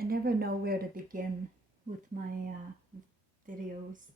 I never know where to begin with my videos.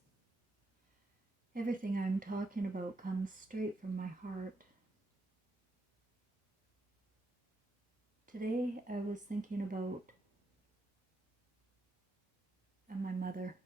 Everything I'm talking about comes straight from my heart. Today I was thinking about my mother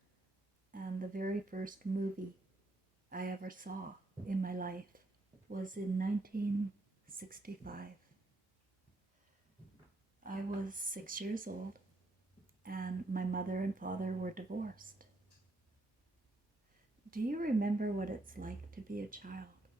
and the very first movie I ever saw in my life was in 1965. I was 6 years old and my mother and father were divorced. Do you remember what it's like to be a child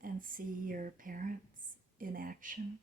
and see your parents in action,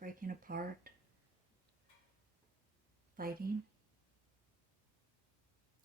breaking apart, fighting?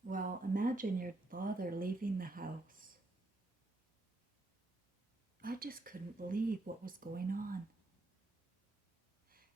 Well, imagine your father leaving the house. I just couldn't believe what was going on.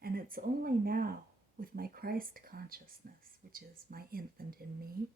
And it's only now, with my Christ consciousness, which is my infant in me,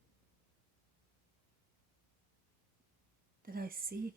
that I see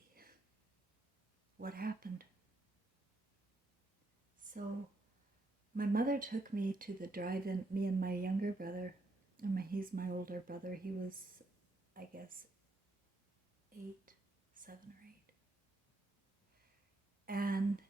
what happened. So my mother took me to the drive-in, me and my younger brother, and he's my older brother. He was, I guess, 7 or 8. And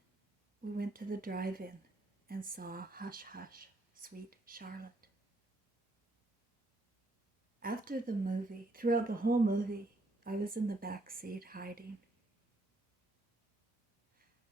we went to the drive-in and saw Hush Hush, Sweet Charlotte. After the movie, throughout the whole movie, I was in the back seat hiding.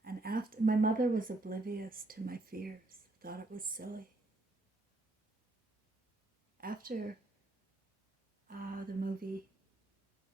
And after, my mother was oblivious to my fears, thought it was silly. After the movie,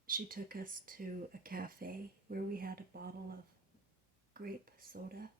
she took us to a cafe where we had a bottle of grape soda.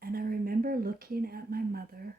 And I remember looking at my mother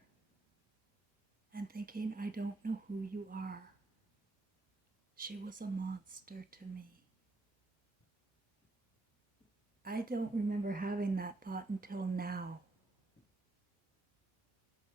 and thinking, I don't know who you are. She was a monster to me. I don't remember having that thought until now.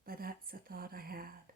But that's the thought I had.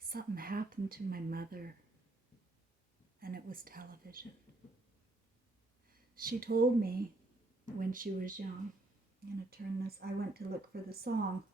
Something happened to my mother, and it was television. She told me when she was young, I'm going to turn this, I went to look for the song.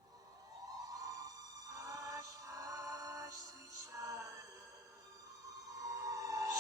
Hush, hush, sweet Charlotte,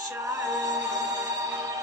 Charlotte,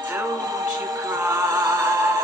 don't you cry.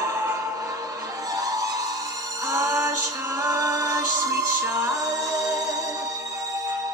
Hush, hush, sweet Charlotte,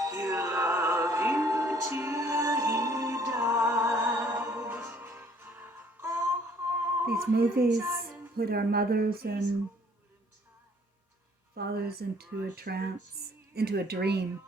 he'll love you till he dies. These movies put our mothers and fathers into a trance, into a dream,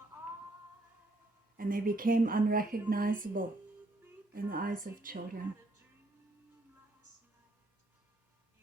and they became unrecognizable in the eyes of children.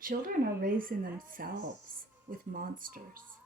Children are raising themselves with monsters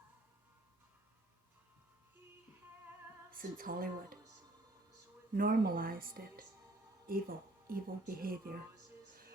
since Hollywood normalized it, evil behavior,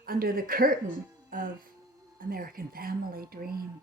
under the curtain of American Family Dream.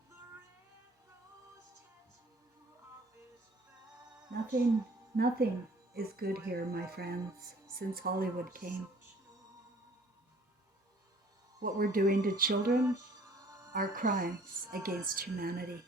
Nothing is good here, my friends, since Hollywood came. What we're doing to children are crimes against humanity.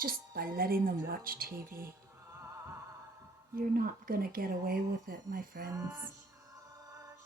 Just by letting them watch TV. You're not going to get away with it, my friends.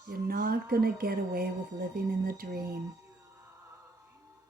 You're not going to get away with living in the dream.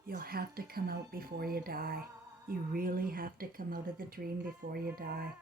You'll have to come out before you die. You really have to come out of the dream before you die.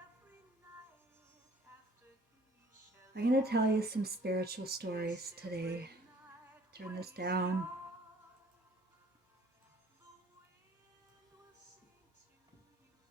I'm going to tell you some spiritual stories today. Turn this down.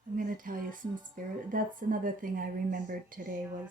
I'm going to tell you some spirit. That's another thing I remembered today was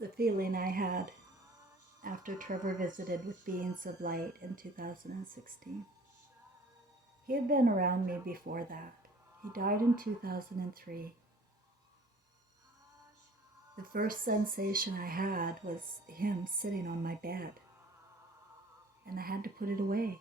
the feeling I had after Trevor visited with Beings of Light in 2016. He had been around me before that. He died in 2003. The first sensation I had was him sitting on my bed, and I had to put it away.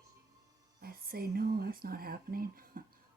I say, no, that's not happening.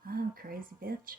I'm a crazy bitch.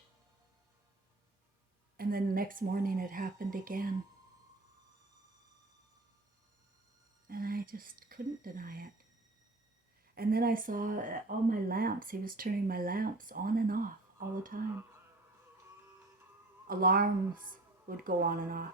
And then the next morning it happened again. And I just couldn't deny it. And then I saw all my lamps. He was turning my lamps on and off all the time. Alarms would go on and off.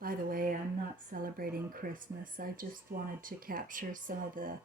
By the way, I'm not celebrating Christmas. I just wanted to capture some of the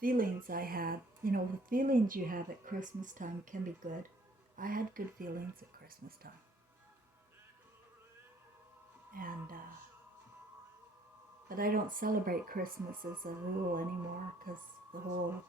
feelings I had. You know, the feelings you have at Christmas time can be good. I had good feelings at Christmas time. And, but I don't celebrate Christmas as a rule anymore because the whole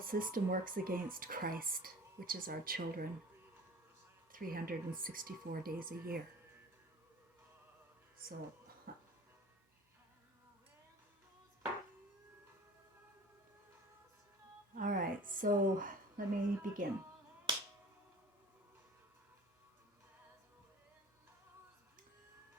system works against Christ, which is our children, 364 days a year. So, all right, so let me begin.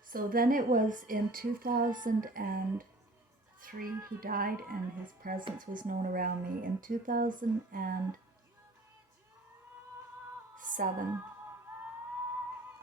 So then it was in 2003 he died, and his presence was known around me. In 2007,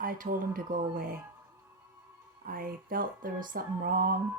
I told him to go away. I felt there was something wrong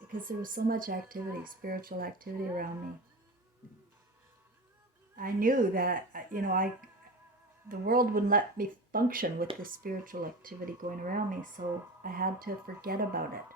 because there was so much activity, spiritual activity around me. I knew that, the world wouldn't let me function with this spiritual activity going around me, so I had to forget about it.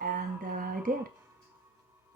And I did.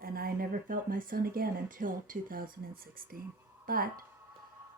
And I never felt my son again until 2016. But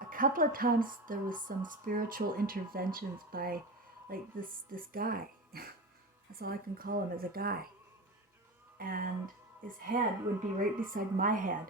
a couple of times there was some spiritual interventions by like this guy. That's all I can call him, as a guy. And his head would be right beside my head.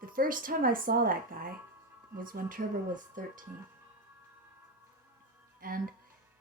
The first time I saw that guy was when Trevor was 13. And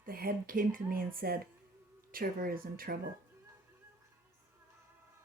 the head came to me and said, Trevor is in trouble.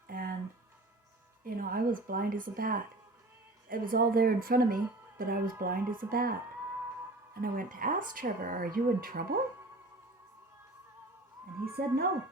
And, I was blind as a bat. It was all there in front of me, but I was blind as a bat. And I went to ask Trevor, are you in trouble? And he said no.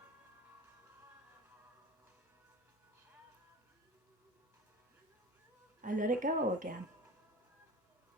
I let it go again.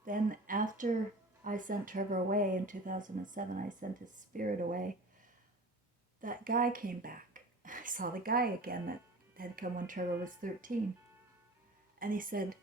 Then after I sent Trevor away in 2007, I sent his spirit away. That guy came back. I saw the guy again that had come when Trevor was 13. And he said,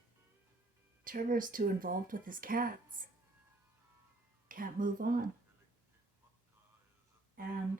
Trevor's too involved with his cats. Can't move on. And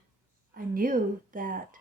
I knew that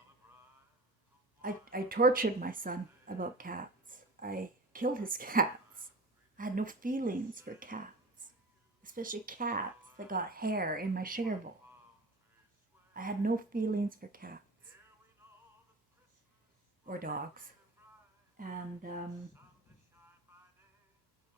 I tortured my son about cats. I killed his cats. I had no feelings for cats, especially cats that got hair in my sugar bowl. I had no feelings for cats or dogs. And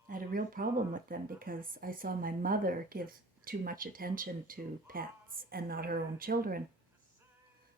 I had a real problem with them because I saw my mother give too much attention to pets and not her own children.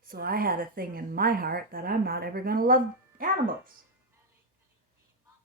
So I had a thing in my heart that I'm not ever going to love animals.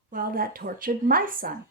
Well, that tortured my son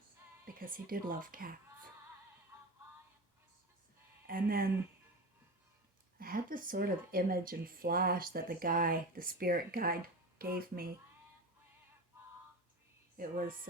because he did love cats. And then I had this sort of image and flash that the spirit guide gave me. It was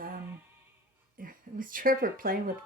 Trevor playing with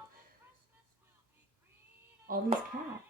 all these cats.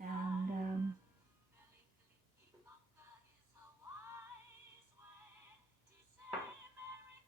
And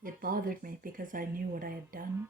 it bothered me because I knew what I had done.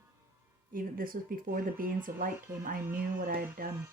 Even this was before the beings of light came. I knew what I had done.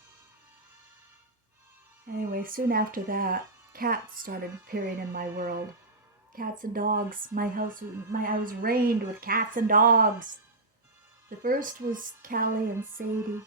Anyway, soon after that, cats started appearing in my world. Cats and dogs. I was rained with cats and dogs. The first was Callie and Sadie.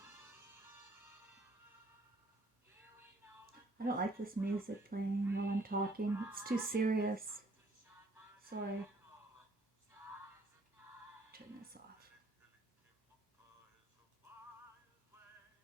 I don't like this music playing while I'm talking. It's too serious. Sorry. Turn this off.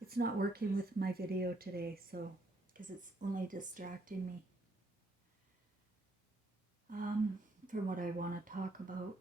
It's not working with my video today, so because it's only distracting me from what I want to talk about.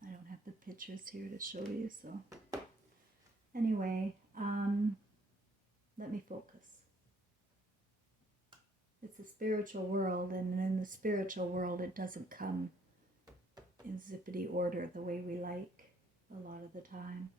I don't have the pictures here to show you, so anyway, let me focus. It's a spiritual world, and in the spiritual world it doesn't come in zippity order the way we like a lot of the time.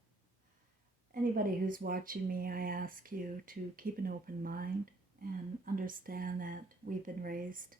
Anybody who's watching me, I ask you to keep an open mind and understand that we've been raised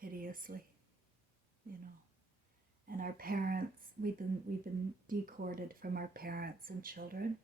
hideously, you know. And our parents, we've been decorded from our parents and children,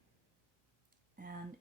and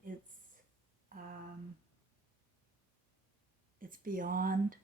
it's beyond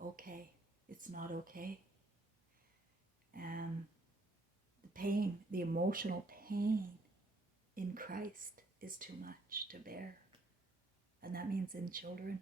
okay. It's not okay, and the pain, the emotional pain in Christ is too much to bear, and that means in children.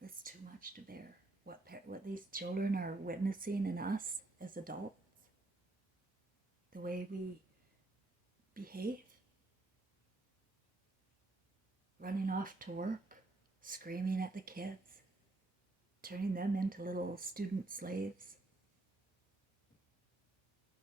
It's too much to bear. What these children are witnessing in us as adults, the way we behave, running off to work, screaming at the kids, turning them into little student slaves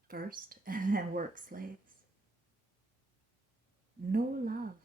first, and then work slaves. No love,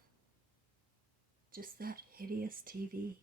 just that hideous TV.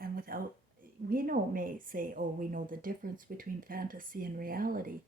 And without, may say, oh, we know the difference between fantasy and reality.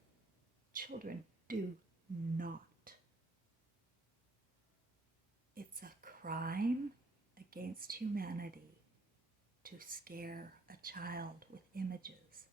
Children do not. It's a crime against humanity to scare a child with images.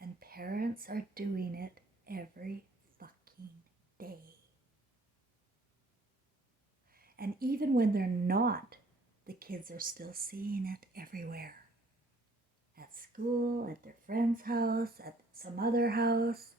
And parents are doing it every fucking day. And even when they're not, the kids are still seeing it everywhere. At school, at their friend's house, at some other house.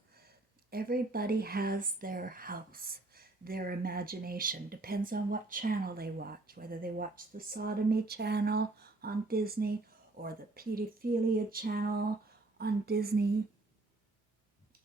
Everybody has their house, their imagination. Depends on what channel they watch, whether they watch the sodomy channel on Disney or the pedophilia channel on Disney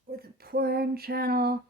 or the porn channel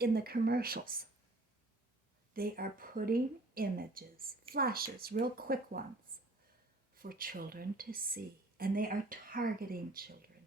in the commercials. They are putting images, flashes, real quick ones, for children to see. And they are targeting children.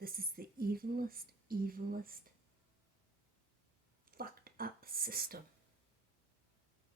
This is the evilest, fucked up system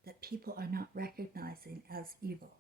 that people are not recognizing as evil.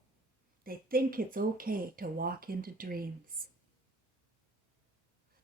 They think it's okay to walk into dreams.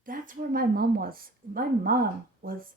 That's where my mom was. My mom was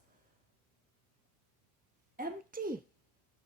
empty.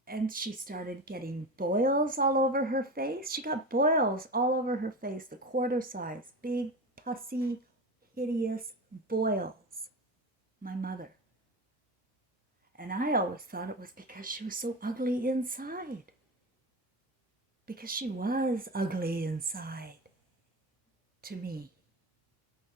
And she started getting boils all over her face. She got boils all over her face, the quarter size, big, pussy, hideous boils. My mother. And I always thought it was because she was so ugly inside. Because she was ugly inside. To me,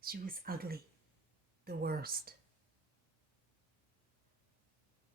she was ugly. The worst.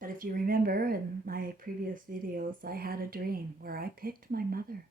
But if you remember in my previous videos, I had a dream where I picked my mother.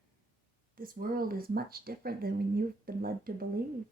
This world is much different than when you've been led to believe.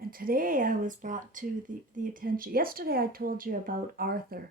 And today I was brought to the attention. Yesterday I told you about Arthur,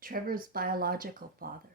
Trevor's biological father.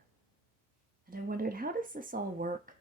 And I wondered, how does this all work?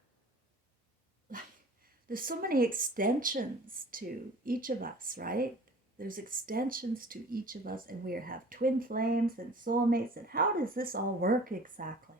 There's so many extensions to each of us, right? There's extensions to each of us, and we have twin flames and soulmates. And how does this all work exactly?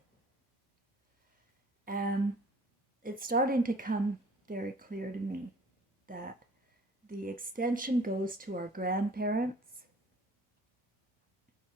And it's starting to come very clear to me that the extension goes to our grandparents,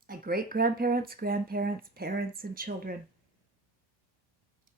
our great-grandparents, grandparents, parents, and children.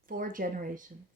4 generations.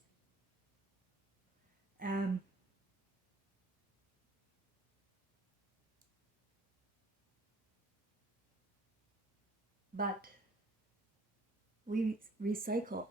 But we recycle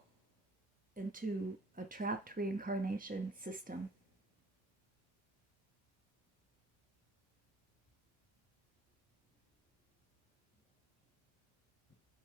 into a trapped reincarnation system.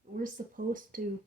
We're supposed to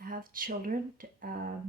have children. I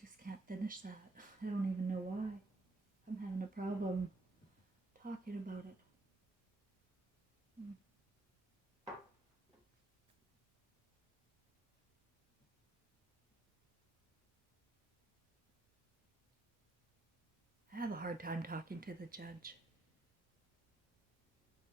just can't finish that. I don't even know why. I'm having a problem talking about it. I have a hard time talking to the judge.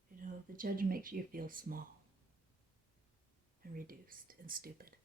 You know, the judge makes you feel small and reduced and stupid.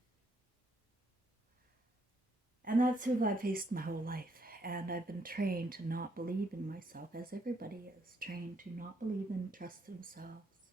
And that's who I've faced my whole life. And I've been trained to not believe in myself, as everybody is trained to not believe and trust themselves.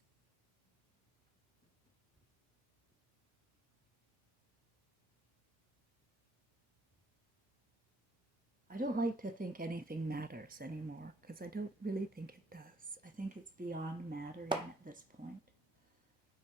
I don't like to think anything matters anymore, because I don't really think it does. I think it's beyond mattering at this point.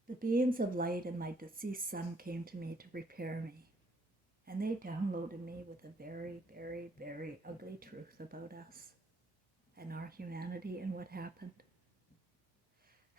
The beings of light and my deceased son came to me to prepare me. And they downloaded me with a very, very, very ugly truth about us and our humanity and what happened.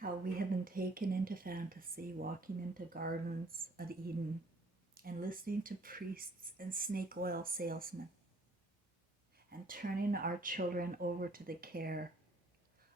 How we have been taken into fantasy, walking into gardens of Eden and listening to priests and snake oil salesmen, and turning our children over to the care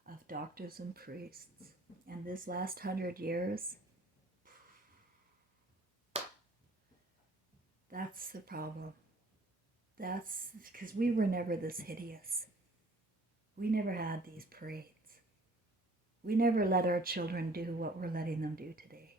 of doctors and priests. And this last 100 years, that's the problem. That's because we were never this hideous. We never had these parades. We never let our children do what we're letting them do today.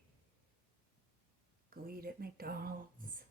Go eat at McDonald's.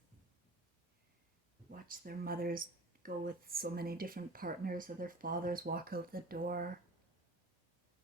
Watch their mothers go with so many different partners, or their fathers walk out the door.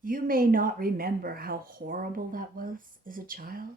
You may not remember how horrible that was as a child,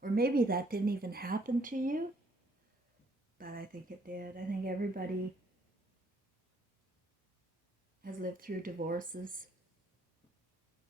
or maybe that didn't even happen to you, but I think it did. I think everybody has lived through divorces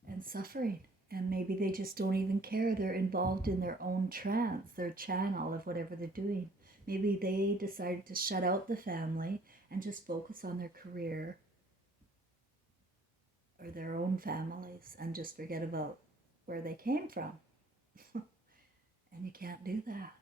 and suffering, and maybe they just don't even care. They're involved in their own trance, their channel of whatever they're doing. Maybe they decided to shut out the family and just focus on their career or their own families and just forget about where they came from. And you can't do that.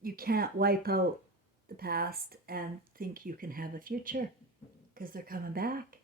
You can't wipe out the past and think you can have a future, because they're coming back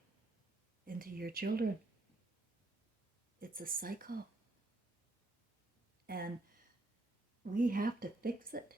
into your children. It's a cycle. And we have to fix it.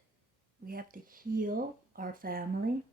We have to heal our family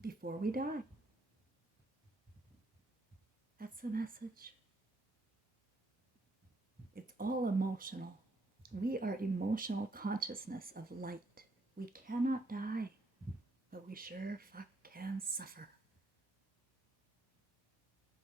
before we die. That's the message. It's all emotional. We are emotional consciousness of light. We cannot die, but we sure fuck can suffer.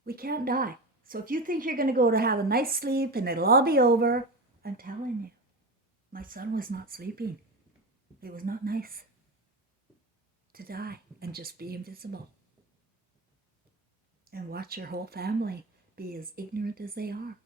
We can't die. So if you think you're going to go to have a nice sleep and it'll all be over, I'm telling you, my son was not sleeping. It was not nice to die and just be invisible and watch your whole family be as ignorant as they are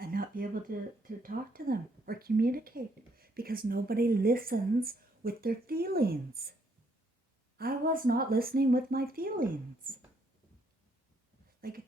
and not be able to talk to them or communicate, because nobody listens with their feelings. I was not listening with my feelings. Like,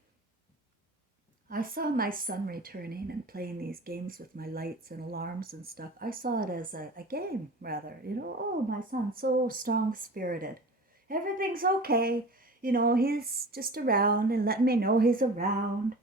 I saw my son returning and playing these games with my lights and alarms and stuff. I saw it as a game, rather. Oh, my son's so strong-spirited. Everything's okay. He's just around and letting me know he's around.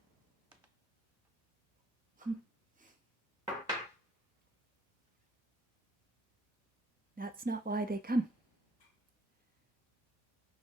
That's not why they come.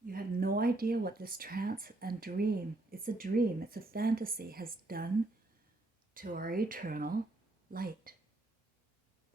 You have no idea what this trance and dream, it's a dream, it's a fantasy, has done to our eternal light.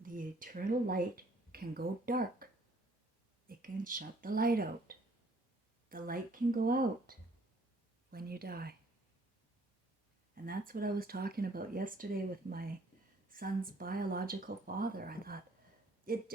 The eternal light can go dark. It can shut the light out. The light can go out when you die. And that's what I was talking about yesterday with my son's biological father.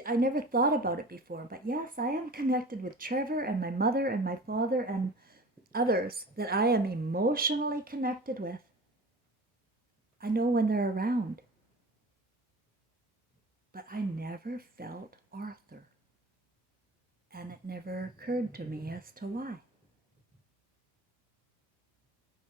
I never thought about it before, but yes, I am connected with Trevor and my mother and my father and others that I am emotionally connected with. I know when they're around. But I never felt Arthur. And it never occurred to me as to why.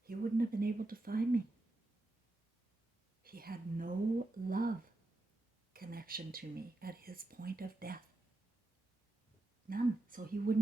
He wouldn't have been able to find me. He had no love connection to me at his point of death. None. So he would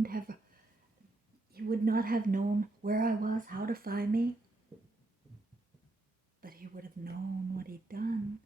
not have known where I was, how to find me. But he would have known what he'd done.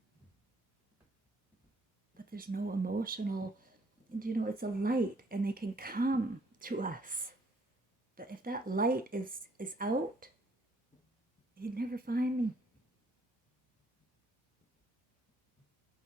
But there's no emotional, it's a light and they can come to us. But if that light is out, he'd never find me.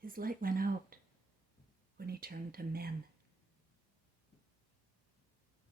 His light went out when he turned to men.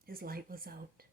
His light was out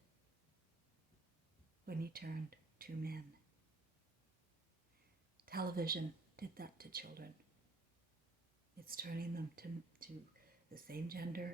when he turned to men. Television did that to children. It's turning them to the same gender.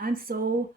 I'm so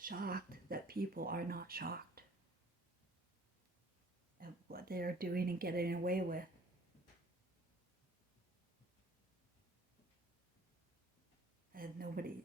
shocked that people are not shocked at what they're doing and getting away with. And nobody,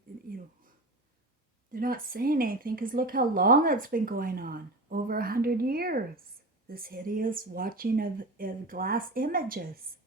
they're not saying anything because look how long it's been going on. Over 100 years. This hideous watching of glass images.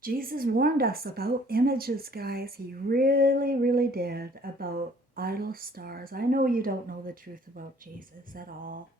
Jesus warned us about images, guys. He really, really did, about idol stars. I know you don't know the truth about Jesus at all.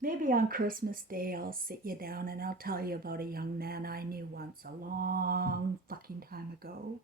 Maybe on Christmas Day I'll sit you down and I'll tell you about a young man I knew once, a long fucking time ago.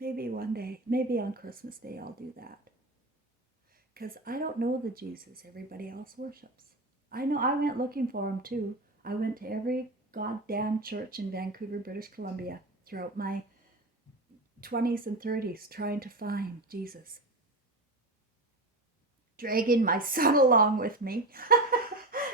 Maybe one day, maybe on Christmas Day I'll do that. Because I don't know the Jesus everybody else worships. I know I went looking for him too. I went to every goddamn church in Vancouver, British Columbia throughout my 20s and 30s trying to find Jesus. Dragging my son along with me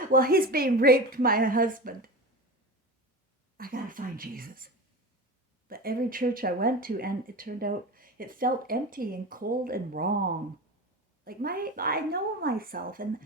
while he's being raped by my husband. I gotta find Jesus. But every church I went to, and it turned out it felt empty and cold and wrong. Like I know myself, and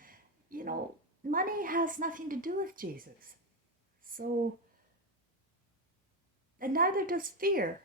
money has nothing to do with Jesus. So, and neither does fear.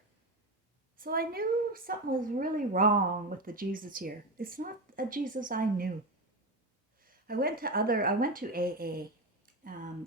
So I knew something was really wrong with the Jesus here. It's not a Jesus I knew. I went to AA.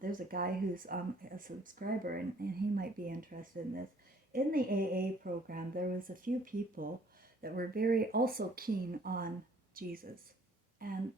There's a guy who's a subscriber, and he might be interested in this. In the AA program, there was a few people that were very also keen on Jesus. And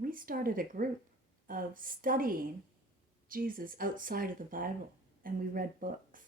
we started a group of studying Jesus outside of the Bible, and we read books.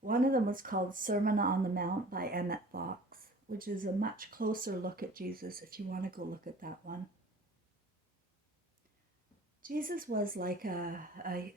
One of them was called Sermon on the Mount by Emmett Fox, which is a much closer look at Jesus if you want to go look at that one. Jesus was like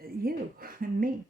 you and me.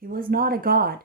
He was not a god.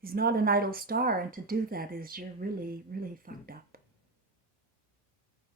He's not an idol star, and to do that is you're really, really fucked up.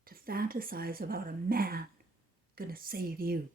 To fantasize about a man gonna save you.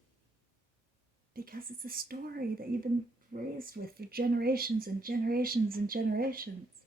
Because it's a story that you've been raised with for generations and generations and generations.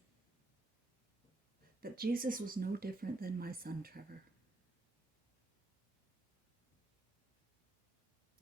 But Jesus was no different than my son Trevor.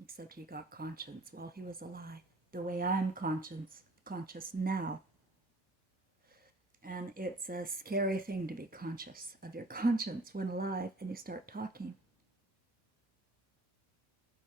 Except he got conscience while he was alive, the way I'm conscious now. And it's a scary thing to be conscious of your conscience when alive and you start talking.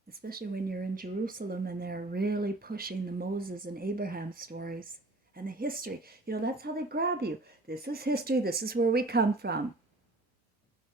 Especially when you're in Jerusalem and they're really pushing the Moses and Abraham stories and the history. That's how they grab you. This is history. This is where we come from.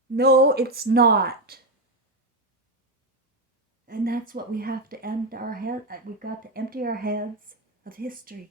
No, it's not. And that's what we have to empty our head. We've got to empty our heads of history.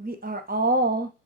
We are all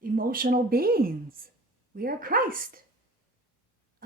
emotional beings. We are Christ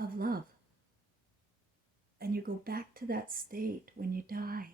of love. And you go back to that state when you die.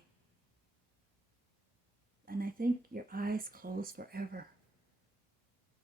And I think your eyes close forever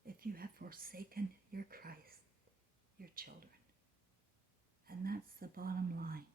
if you have forsaken your Christ, your children. And that's the bottom line.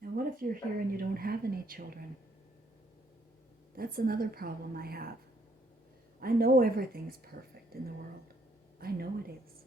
Now, what if you're here and you don't have any children? That's another problem I have. I know everything's perfect in the world. I know it is.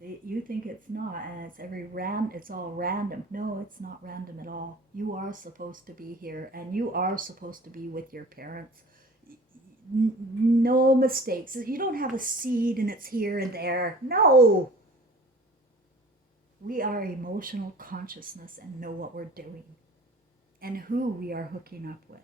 You think it's not, and it's all random. No, it's not random at all. You are supposed to be here, and you are supposed to be with your parents. No mistakes. You don't have a seed and it's here and there. No. We are emotional consciousness and know what we're doing and who we are hooking up with.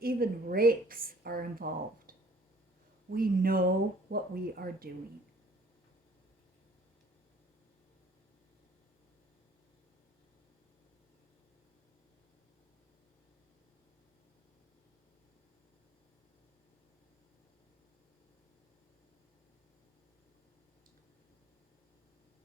Even rapes are involved. We know what we are doing.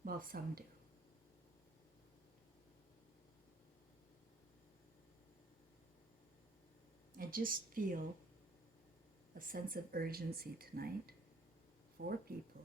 Well, some do. just feel a sense of urgency tonight for people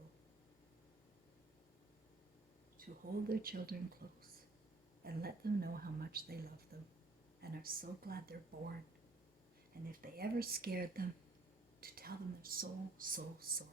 to hold their children close and let them know how much they love them and are so glad they're born. And if they ever scared them, to tell them they're so, so sorry.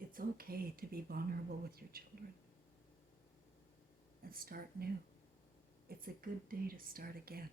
It's okay to be vulnerable with your children and start new. It's a good day to start again.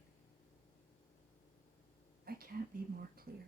I can't be more clear.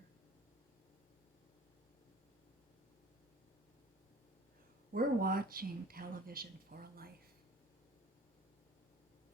We're watching television for a life.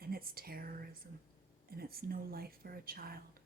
And it's terrorism. And it's no life for a child.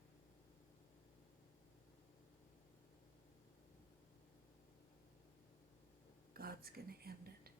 God's going to end it.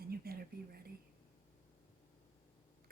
And you better be ready.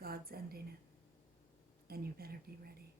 God's ending it. And you better be ready.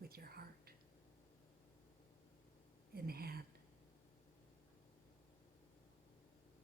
With your heart in hand.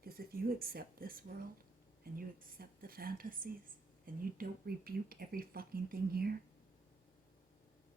Because if you accept this world and you accept the fantasies and you don't rebuke every fucking thing here,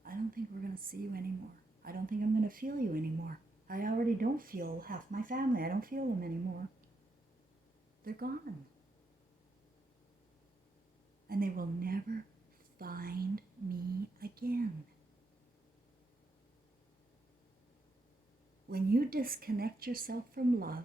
I don't think we're going to see you anymore. I don't think I'm going to feel you anymore. I already don't feel half my family. I don't feel them anymore. They're gone. And they will never find me again. When you disconnect yourself from love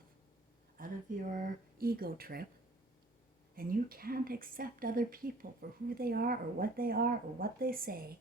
out of your ego trip, and you can't accept other people for who they are or what they say,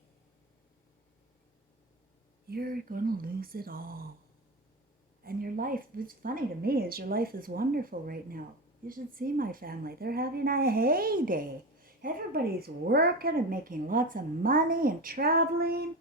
you're going to lose it all. And your life, what's funny to me is your life is wonderful right now. You should see my family. They're having a heyday. Everybody's working and making lots of money and traveling,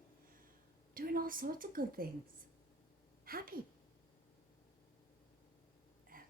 doing all sorts of good things. Happy. And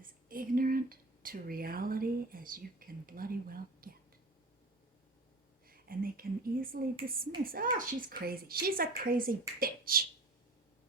as ignorant to reality as you can bloody well get. And they can easily dismiss, she's crazy. She's a crazy bitch,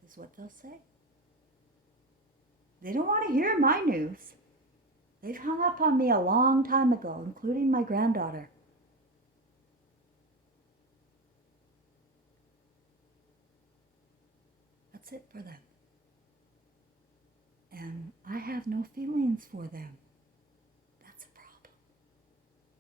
is what they'll say. They don't want to hear my news. They've hung up on me a long time ago, including my granddaughter. That's it for them. And I have no feelings for them. That's a problem.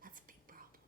That's a big problem.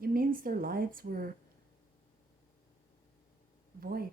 It means their lives were void.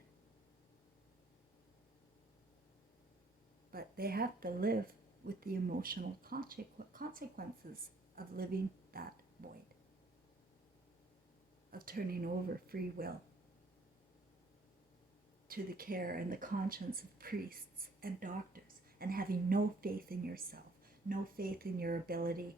But they have to live with the emotional consequences of living that void. Of turning over free will to the care and the conscience of priests and doctors, and having no faith in yourself, no faith in your ability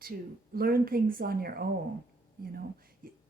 to learn things on your own. You know,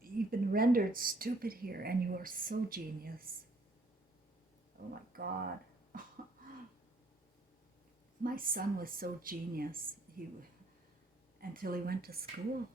you've been rendered stupid here, and you are so genius. Oh my God. My son was so genius until he went to school.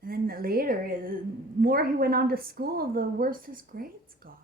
And then later, the more he went on to school, the worse his grades got.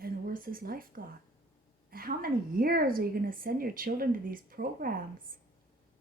And the worse his life got. How many years are you going to send your children to these programs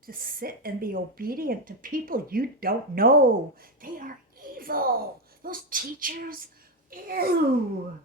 to sit and be obedient to people you don't know? They are evil. Those teachers, ew.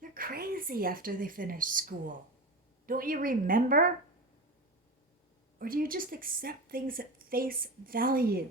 They're crazy after they finish school. Don't you remember? Or do you just accept things at face value?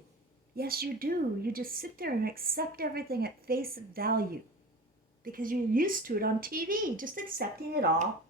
Yes, you do. You just sit there and accept everything at face value because you're used to it on TV, just accepting it all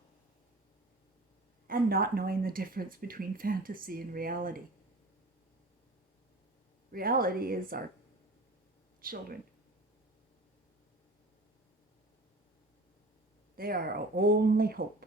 and not knowing the difference between fantasy and reality. Reality is our children. They are our only hope.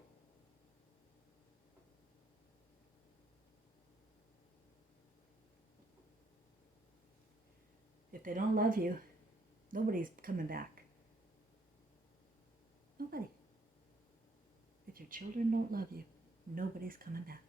If they don't love you, nobody's coming back. Nobody. If your children don't love you, nobody's coming back.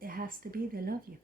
It has to be they love you.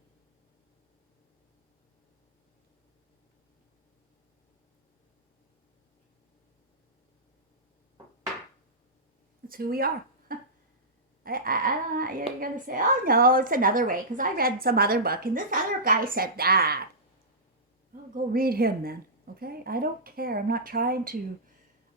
It's who we are. You're going to say, oh no, it's another way because I read some other book and this other guy said that. Well, go read him then, okay? I don't care. I'm not trying to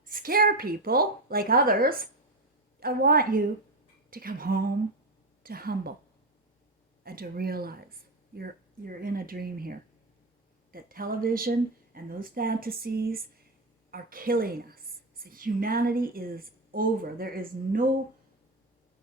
scare people like others. I want you to come home to humble and to realize you're in a dream here. That television and those fantasies are killing us. So humanity is over. There is no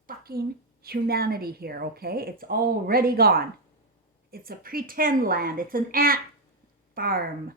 fucking humanity here, okay? It's already gone. It's a pretend land. It's an ant farm.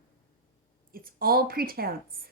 It's all pretense.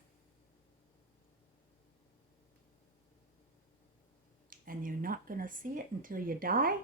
And you're not going to see it until you die?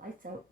Lights out.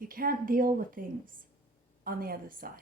You can't deal with things on the other side.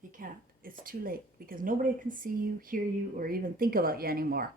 You can't. It's too late because nobody can see you, hear you, or even think about you anymore.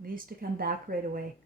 We used to come back right away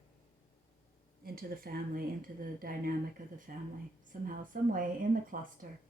into the family, into the dynamic of the family. Somehow, some way, in the cluster.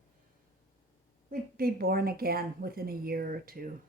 We'd be born again within a year or two.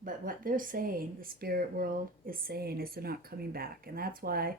But what they're saying, the spirit world is saying, is they're not coming back. And that's why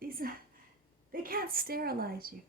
they can't sterilize you.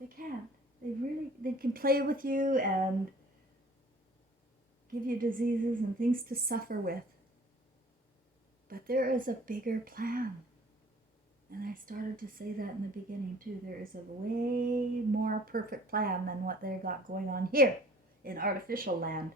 They can't. They can play with you and give you diseases and things to suffer with. But there is a bigger plan. And I started to say that in the beginning too. There is a way more perfect plan than what they got going on here in artificial land.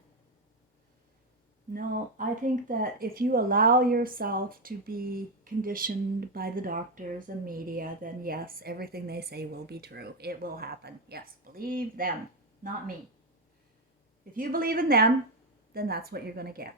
No, I think that if you allow yourself to be conditioned by the doctors and media, then yes, everything they say will be true. It will happen. Yes, believe them, not me. If you believe in them, then that's what you're going to get.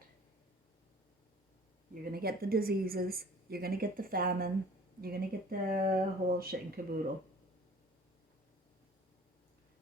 You're going to get the diseases. You're going to get the famine. You're going to get the whole shit and caboodle.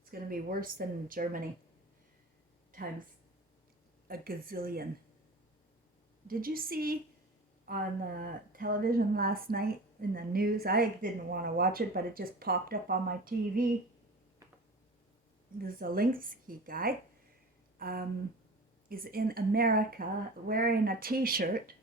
It's going to be worse than Germany times a gazillion. Did you see on television last night in the news? I didn't want to watch it, but it just popped up on my TV. This is a Zelensky guy. Is in America wearing a t-shirt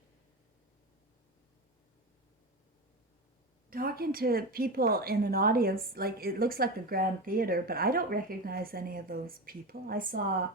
talking to people in an audience. Like, it looks like a grand theater, but I don't recognize any of those people. I saw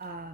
a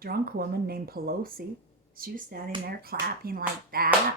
drunk woman named Pelosi. She was standing there clapping like that.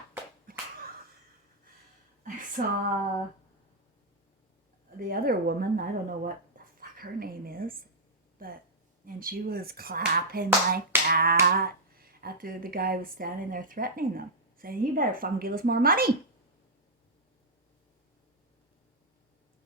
I saw the other woman, I don't know what the fuck her name is, and she was clapping like that after the guy was standing there threatening them, saying, you better fucking give us more money.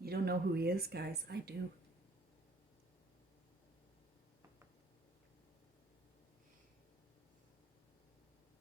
You don't know who he is, guys. I do.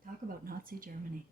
Talk about Nazi Germany.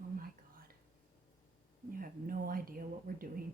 Oh my God. You have no idea what we're doing.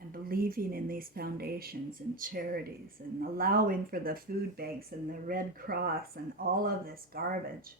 And believing in these foundations and charities and allowing for the food banks and the Red Cross and all of this garbage.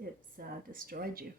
It's destroyed you.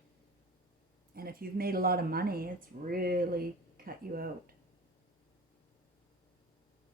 And if you've made a lot of money, it's really cut you out.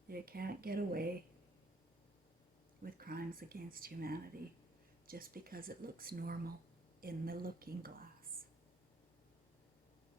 You can't get away with crimes against humanity just because it looks normal in the looking glass.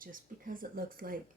Just because it looks like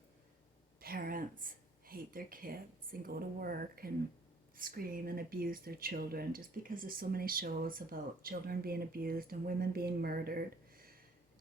parents hate their kids and go to work and scream and abuse their children, just because there's so many shows about children being abused and women being murdered,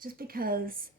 just because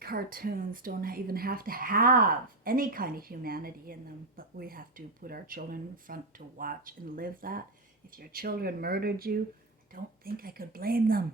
cartoons don't even have to have any kind of humanity in them, but we have to put our children in front to watch and live that. If your children murdered you, I don't think I could blame them.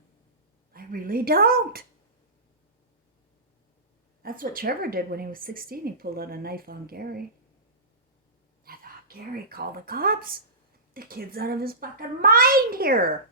I really don't. That's what Trevor did when he was 16. He pulled out a knife on Gary. I thought, Gary, call the cops. The kid's out of his fucking mind here.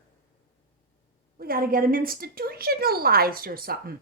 We got to get him institutionalized or something.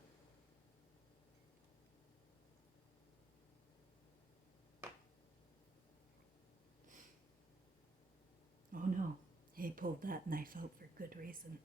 He pulled that knife out for good reason.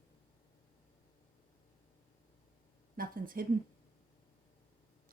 Nothing's hidden.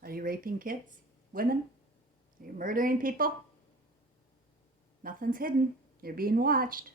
Are you raping kids? Women? Are you murdering people? Nothing's hidden. You're being watched.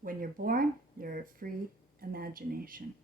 When you're born, you're a free imagination.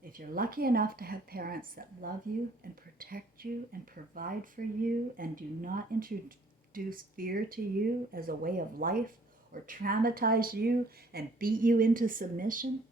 If you're lucky enough to have parents that love you and protect you and provide for you and do not introduce fear to you as a way of life or traumatize you and beat you into submission,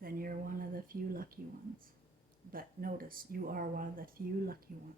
then you're one of the few lucky ones. But notice, you are one of the few lucky ones.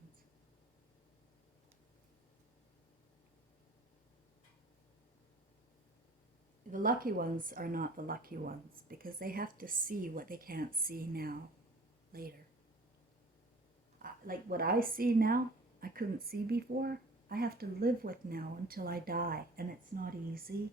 The lucky ones are not the lucky ones because they have to see what they can't see now, later. Like what I see now, I couldn't see before. I have to live with now until I die, and it's not easy.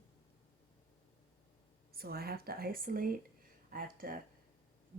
So I have to isolate. I have to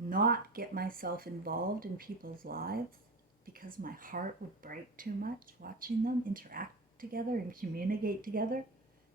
not get myself involved in people's lives because my heart would break too much watching them interact together and communicate together.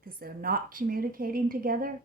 Because they're not communicating together.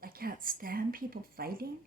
I can't stand people fighting.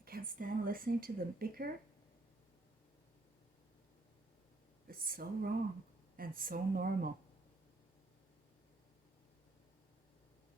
I can't stand listening to them bicker. It's so wrong and so normal.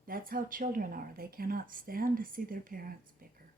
That's how children are. They cannot stand to see their parents bicker,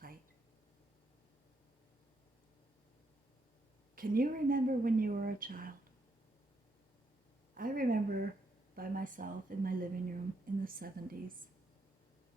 fight. Can you remember when you were a child? I remember by myself in my living room in the 70s,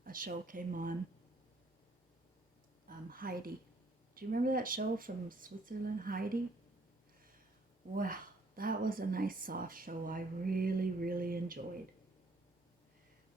a show came on, Heidi. Do you remember that show from Switzerland, Heidi? Well, that was a nice soft show I really, really enjoyed.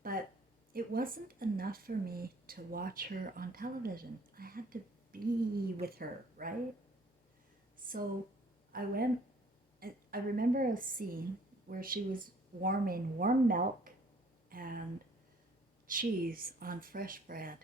But it wasn't enough for me to watch her on television. I had to be with her, right? So I went, I remember a scene where she was warming warm milk and cheese on fresh bread,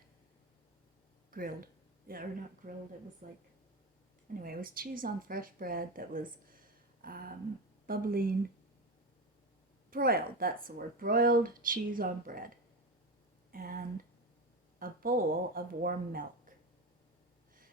grilled. Yeah, or not grilled, it was like, anyway, it was cheese on fresh bread that was bubbling, broiled, that's the word, broiled cheese on bread, and a bowl of warm milk.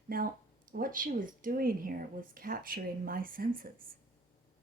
Now, what she was doing here was capturing my senses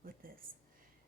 with this.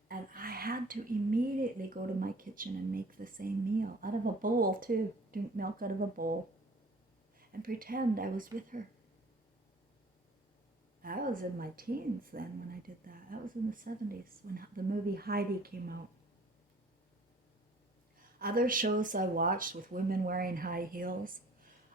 And I had to immediately go to my kitchen and make the same meal, out of a bowl too, drink milk out of a bowl, and pretend I was with her. I was in my teens then when I did that. That was in the 70s when the movie Heidi came out. Other shows I watched with women wearing high heels,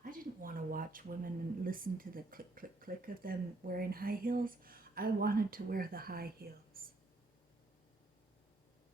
I didn't want to watch women and listen to the click, click, click of them wearing high heels. I wanted to wear the high heels.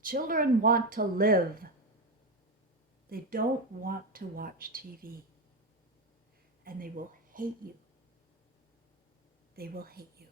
Children want to live. They don't want to watch TV. And they will hate you. They will hate you.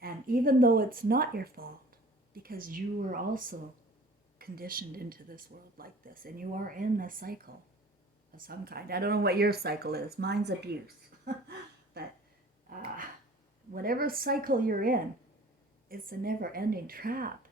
And even though it's not your fault, because you were also conditioned into this world like this, and you are in a cycle of some kind. I don't know what your cycle is. Mine's abuse. But whatever cycle you're in, it's a never-ending trap.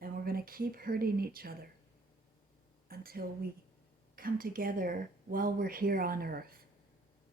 And we're going to keep hurting each other until we come together while we're here on earth.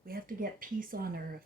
We have to get peace on earth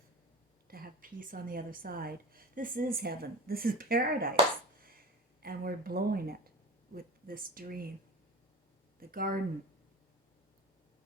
to have peace on the other side. This is heaven. This is paradise. And we're blowing it with this dream. The garden.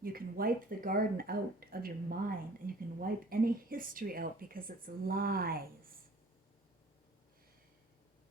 You can wipe the garden out of your mind, and you can wipe any history out because it's lies.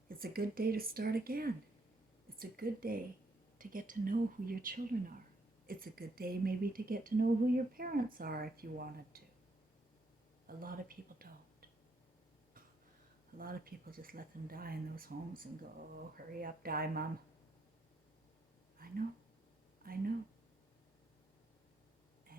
It's a good day to start again. It's a good day to get to know who your children are. It's a good day maybe to get to know who your parents are if you wanted to. A lot of people don't. A lot of people just let them die in those homes and go, oh, hurry up, die, Mom. I know. And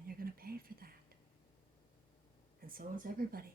you're going to pay for that. And so is everybody.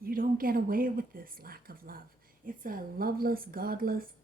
You don't get away with this lack of love. It's a loveless, godless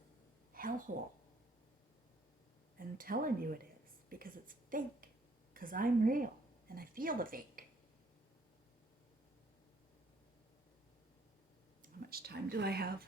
hellhole. I'm telling you it is. because it's fake, because I'm real and I feel the fake. How much time do I have?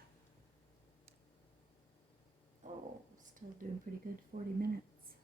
Oh, still doing pretty good, 40 minutes.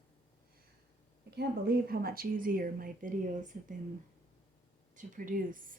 I can't believe how much easier my videos have been to produce.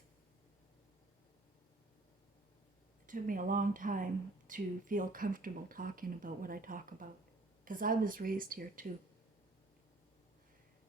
It took me a long time to feel comfortable talking about what I talk about, because I was raised here too.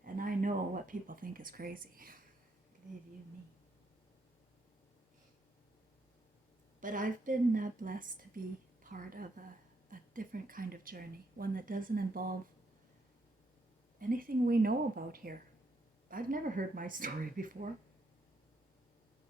And I know what people think is crazy. Believe you me. But I've been blessed to be part of a different kind of journey, one that doesn't involve anything we know about here. I've never heard my story before.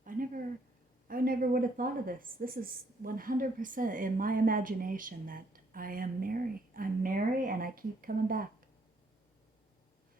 I never would have thought of this. This is 100% in my imagination that I am Mary. I'm Mary and I keep coming back.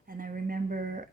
And I remember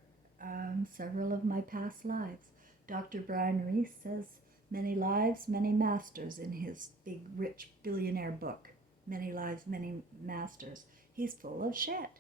several of my past lives. Dr. Brian Reese says, many lives, many masters in his big, rich, billionaire book, Many Lives, Many Masters. He's full of shit.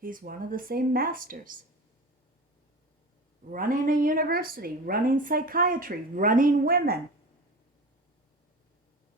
He's one of the same masters. Running a university, running psychiatry, running women.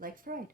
Like Freud.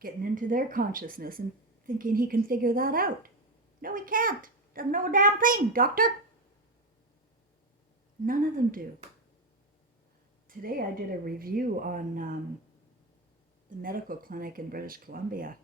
Getting into their consciousness and thinking he can figure that out. No, he can't. Doesn't know a damn thing, doctor. None of them do. Today I did a review on the medical clinic in British Columbia.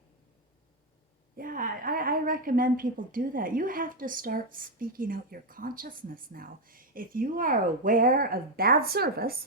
Yeah, I recommend people do that. You have to start speaking out your consciousness now. If you are aware of bad service,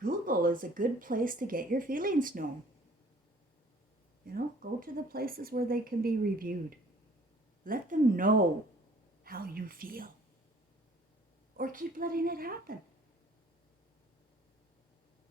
Google is a good place to get your feelings known. You know, go to the places where they can be reviewed. Let them know how you feel. Or keep letting it happen.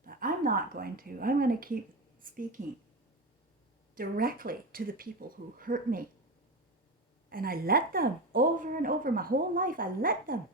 But I'm not going to. I'm going to keep speaking directly to the people who hurt me. And I let them over and over. My whole life, I let them.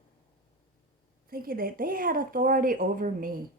Thinking that they had authority over me.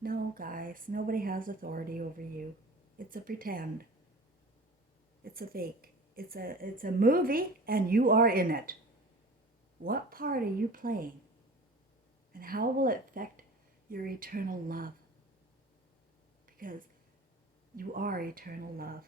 No, guys, nobody has authority over you. It's a pretend. It's a fake. It's a movie, and you are in it. What part are you playing? And how will it affect your eternal love? Because you are eternal love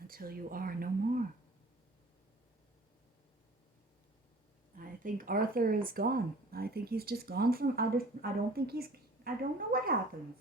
until you are no more. I think Arthur is gone. I think he's just gone from, I don't know what happens.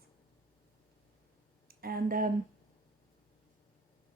And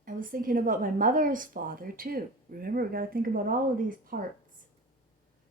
I was thinking about my mother's father too. Remember, we got to think about all of these parts.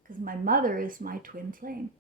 Because my mother is my twin flame.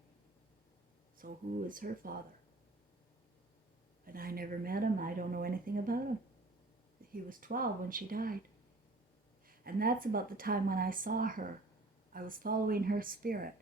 So who is her father? And I never met him. I don't know anything about him. He was 12 when she died. And that's about the time when I saw her. I was following her spirit.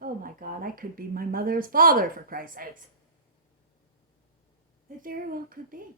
Oh my God, I could be my mother's father, for Christ's sakes. It very well could be.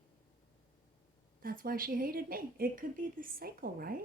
That's why she hated me. It could be this cycle, right?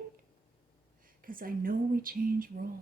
Because I know we change roles.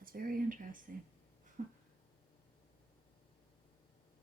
That's very interesting.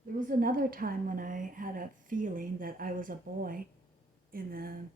There was another time when I had a feeling that I was a boy in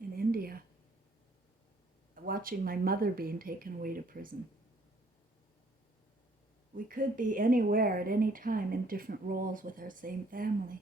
India, watching my mother being taken away to prison. We could be anywhere at any time in different roles with our same family.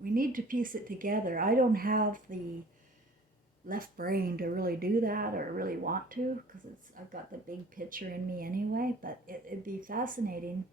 We need to piece it together. I don't have the left brain to really do that or really want to, because I've got the big picture in me anyway, but it'd be fascinating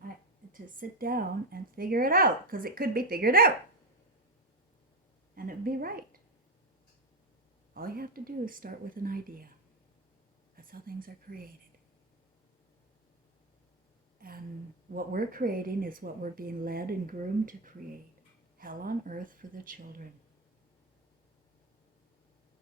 to sit down and figure it out, because it could be figured out. And it would be right. All you have to do is start with an idea. That's how things are created. And what we're creating is what we're being led and groomed to create. Hell on earth for the children.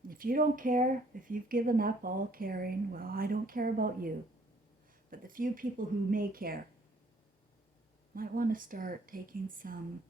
If you don't care, if you've given up all caring, well, I don't care about you. But the few people who may care might want to start taking some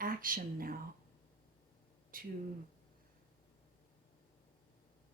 action now to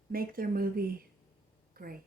make their movie great.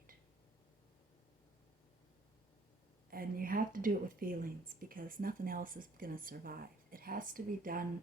And you have to do it with feelings because nothing else is going to survive. It has to be done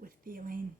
with feeling.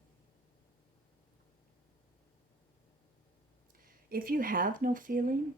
If you have no feeling,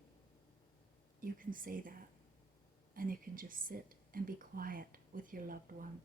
you can say that. And you can just sit and be quiet with your loved ones.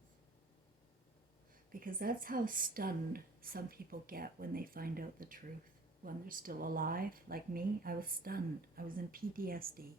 Because that's how stunned some people get when they find out the truth. When they're still alive, like me, I was stunned. I was in PTSD.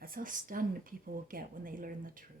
That's how stunned people will get when they learn the truth.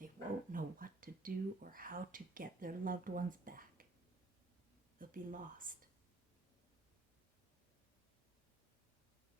They won't know what to do or how to get their loved ones back. They'll be lost.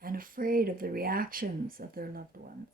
And afraid of the reactions of their loved ones.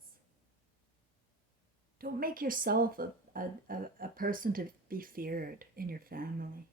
Don't make yourself a person to be feared in your family,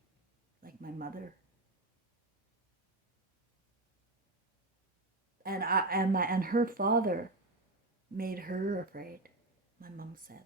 like my mother. And her father made her afraid, my mom said.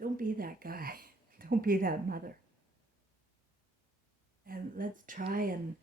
Don't be that guy. Don't be that mother. And let's try and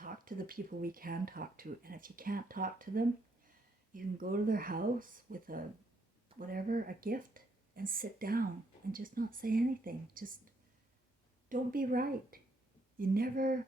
talk to the people we can talk to. And if you can't talk to them, you can go to their house with a gift, and sit down and just not say anything. Just don't be right. You never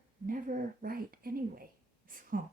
right anyway. So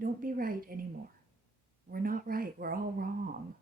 don't be right anymore. We're not right. We're all wrong.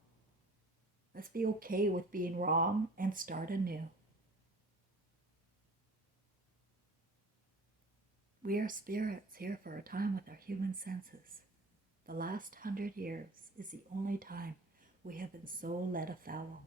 Let's be okay with being wrong and start anew. We are spirits here for a time with our human senses. The last 100 years is the only time we have been so led afoul.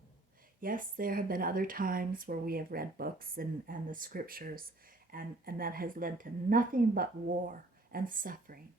Yes, there have been other times where we have read books and the scriptures, and that has led to nothing but war and suffering.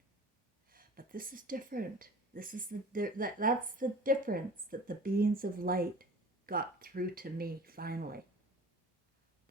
But this is different. That's the difference that the beings of light got through to me finally.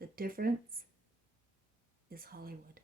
The difference is Hollywood.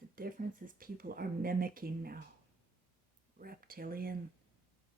The difference is people are mimicking now reptilian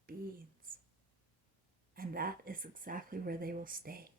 beings. And that is exactly where they will stay.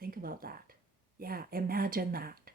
Think about that. Yeah, imagine that.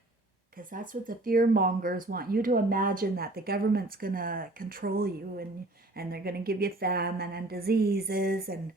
Because that's what the fear mongers want you to imagine, that the government's going to control you and they're going to give you famine and diseases and,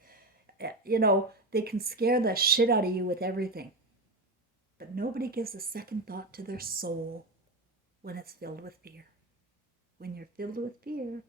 they can scare the shit out of you with everything. But nobody gives a second thought to their soul when it's filled with fear. When you're filled with fear,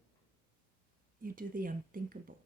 you do the unthinkable.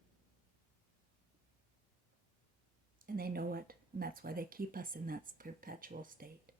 And they know it, and that's why they keep us in that perpetual state.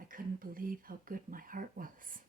I couldn't believe how good my heart was.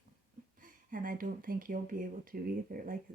And I don't think you'll be able to either. Like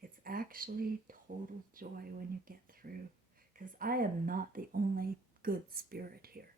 it's actually total joy when you get through. Because I am not the only good spirit here.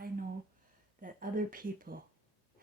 I know that other people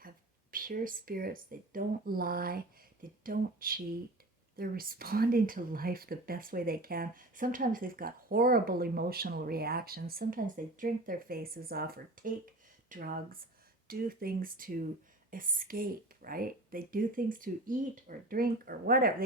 have pure spirits. They don't lie. They don't cheat. They're responding to life the best way they can. Sometimes they've got horrible emotional reactions. Sometimes they drink their faces off or take drugs, do things to escape, right? They do things to eat or drink or whatever.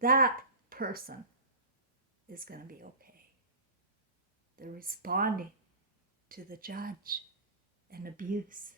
That person is going to be okay. They're responding to the judge and abuse.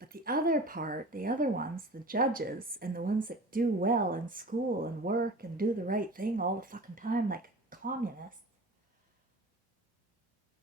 But the other part, the other ones, the judges and the ones that do well in school and work and do the right thing all the fucking time like communists,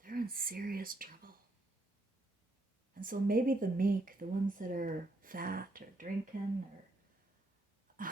they're in serious trouble. And so maybe the meek, the ones that are fat or drinking, or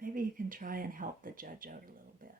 maybe you can try and help the judge out a little bit.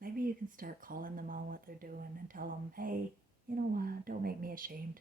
Maybe you can start calling them on what they're doing and tell them, hey, you know what, don't make me ashamed.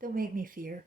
Don't make me fear.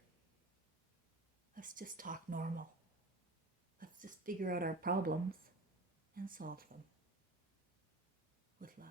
Let's just talk normal. Let's just figure out our problems and solve them with love.